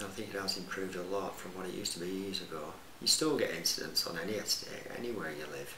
I think it has improved a lot from what it used to be years ago. You still get incidents on any estate, anywhere you live,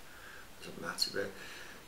doesn't matter, but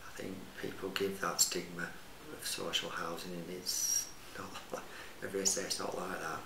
I think people give that stigma of social housing, and it's not like, every estate's not like that,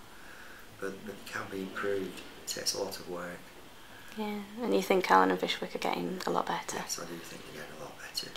but it can be improved. It takes a lot of work. Yeah, and you think Callon and Fishwick are getting a lot better? Yes, I do think they're getting a lot better.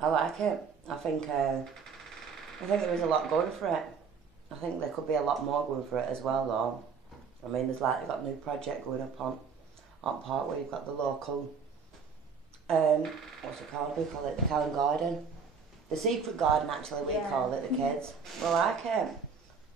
I like it. I think there is a lot going for it. I think there could be a lot more going for it as well, though. I mean, they've got a new project going up on Park where you've got the local, what's it called? We call it the Callon Garden. The secret garden, actually, we call it, the kids. We like it.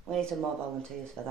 We need some more volunteers for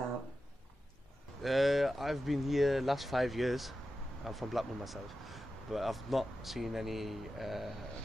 that. I've been here last 5 years. I'm from Blackburn myself, but I've not seen any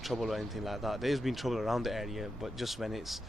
trouble or anything like that. There's been trouble around the area, but just when it's,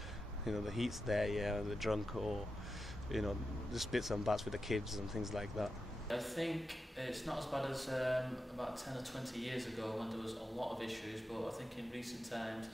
the heat's there, they're drunk, or, just bits and bats with the kids and things like that. I think it's not as bad as about 10 or 20 years ago when there was a lot of issues, but I think in recent times,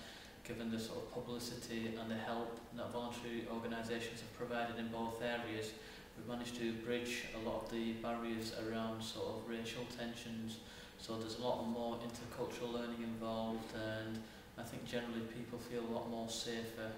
given the sort of publicity and the help that voluntary organisations have provided in both areas, we've managed to bridge a lot of the barriers around sort of racial tensions. So there's a lot more intercultural learning involved, and I think generally people feel a lot more safer,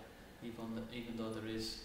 even though there is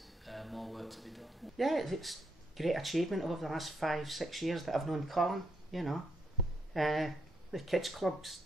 more work to be done. Yeah, it's great achievement over the last 5-6 years that I've known Callon, The kids club's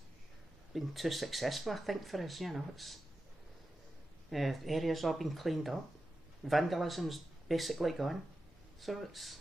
been too successful, I think, for us, It's, the area's all been cleaned up. Vandalism's basically gone. So it's,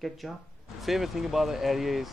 good job. Favourite thing about the area is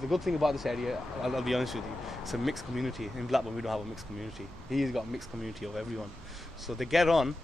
the good thing about this area, I'll be honest with you, it's a mixed community. In Blackburn we don't have a mixed community. He's got a mixed community of everyone. So they get on,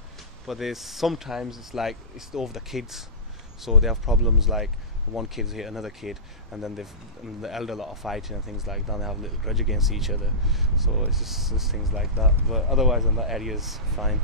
but there's sometimes it's over the kids. So they have problems like one kid's hit another kid, and then the elder lot are fighting and things like that. They have a little grudge against each other. So it's just things like that. But otherwise, in that area's fine.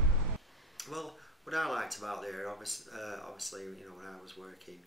Well, what I liked about there, obviously, when I was working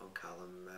on Callum,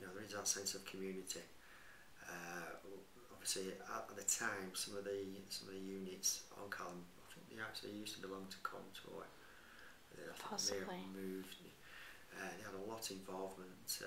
there is that sense of community. Obviously, at the time, some of the units on Callum, I think they actually used to belong to Contour. Possibly. They have moved. They had a lot of involvement,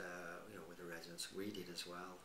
with the residents. We did as well.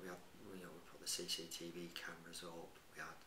We had, we put the CCTV cameras up. We had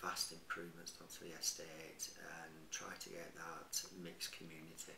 vast improvements done to the estate and tried to get that mixed community.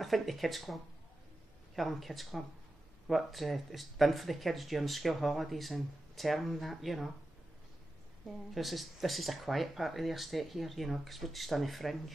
I think the kids club, Callon Kids Club, what it's done for the kids during school holidays and term and that, Yeah. This is a quiet part of the estate here, because we're just on the fringe.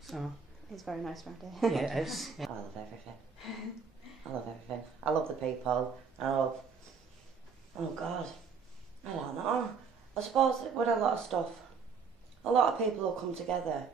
So It's very nice around here. yeah, it is. I love everything. I love everything. I love the people. Oh God, I don't know. I suppose with a lot of stuff, a lot of people will come together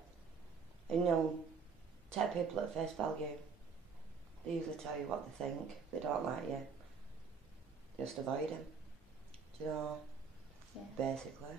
and take people at face value. They usually tell you what they think. If they don't like you, just avoid them. Do you know? Yeah. Basically.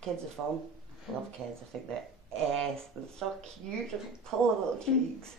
Kids are fun. I love kids. I think they're ace and so cute. I think pull their little cheeks.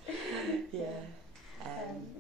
Yeah.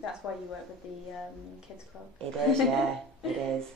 That's why you work with the kids club. It is, yeah. It is.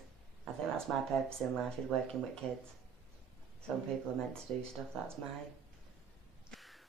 I think that's my purpose in life, is working with kids. Some people are meant to do stuff, that's mine.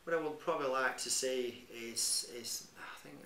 What I would probably like to see is I think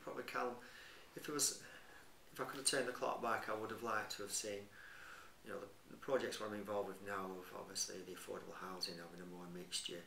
probably Callum, if I could have turned the clock back, I would have liked to have seen, the projects where I'm involved with now, of obviously the affordable housing, having a more mixture,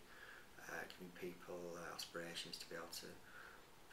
giving people aspirations to be able to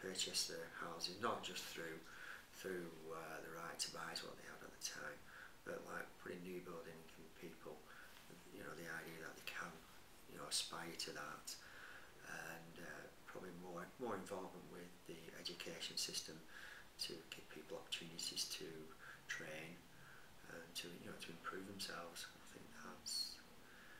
purchase their houses, not just through the right to buy is what they had at the time, but like putting new building and giving people, the idea that they can, aspire to that, and probably more involvement with the education system to give people opportunities to train and to improve themselves. I think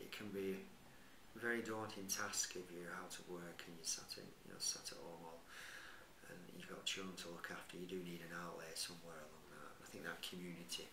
it can be a very daunting task if you're out of work and you're sat at home and you've got children to look after. You do need an outlet somewhere along that. I think that community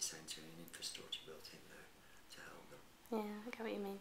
centre and infrastructure built in there to help them. Yeah, I get what you mean.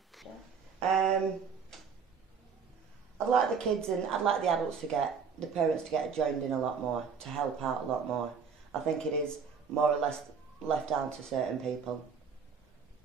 I'd like the kids and I'd like the adults the parents to get joined in a lot more, to help out a lot more. I think it is more or less left down to certain people.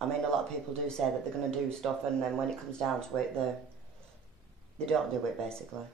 I mean, a lot of people do say that they're going to do stuff, and then when it comes down to it, they don't do it, basically.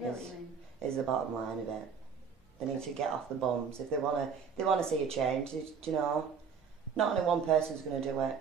I get what you mean. Is the bottom line of it. They need to get off the bums if they want to see a change. Do you know? Not only one person's going to do it.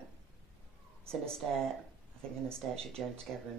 It's an estate. I think an estate should join together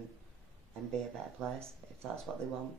and be a better place if that's what they want.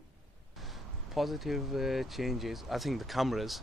Positive changes. I think the cameras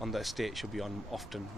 on the estate should be on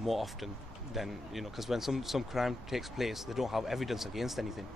more often than, you know, because when some crime takes place, they don't have evidence against anything.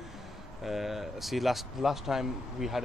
See, last time we had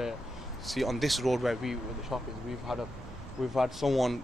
on this road where the shop is, we've had someone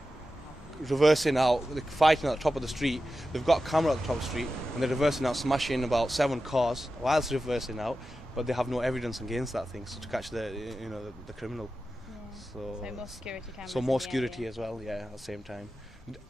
reversing out, fighting at the top of the street. They've got a camera at the top of the street and they're reversing out, smashing about 7 cars whilst reversing out, but they have no evidence against that thing, so to catch the criminal. Yeah. So more security cameras. So more security as well, yeah, at the same time,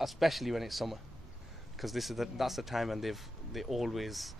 especially when it's summer, because that's the time when they always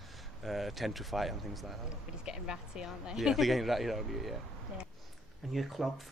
tend to fight and things like that. Everybody's getting ratty, aren't they? Yeah, they're getting ratty around here, yeah. A new club.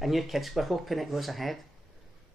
A new kids, we're hoping it goes ahead.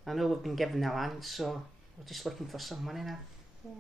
I know we've been given the land, so we're just looking for some money now. Yeah.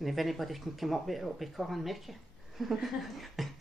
And if anybody can come up with it, it'll be Callon Mackey.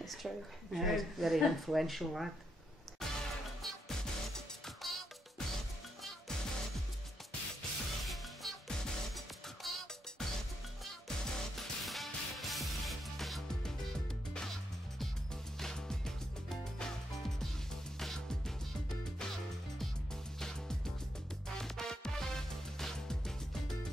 It's true. Yeah, he's a very influential lad.